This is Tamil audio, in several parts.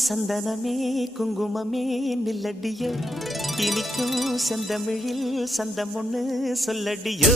சந்தனமே குங்குமமே நில்லடியோ இனிக்கும் செந்தமிழில் சந்தம் ஒண்ணு சொல்லடியோ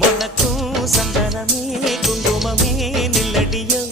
மனக்கும் சந்தனமே குங்குமமே நில்லடியோ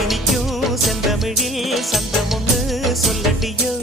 இனிக்கும் செந்தமிழில் சந்தம் ஒண்ணு சொல்லடியோ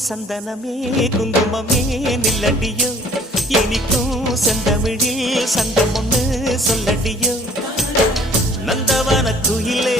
சந்தனமே குங்குமமே நில்லடியோ இனிக்கும் செந்தமிழில் சந்தம் ஒண்ணு சொல்லடியோ நந்தவன குயிலே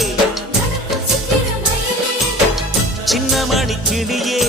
சின்னமணி கிளியே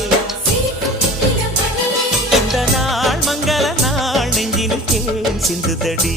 இந்த நாள் மங்கள நாள் நெஞ்சினில் தேன் சிந்துதடி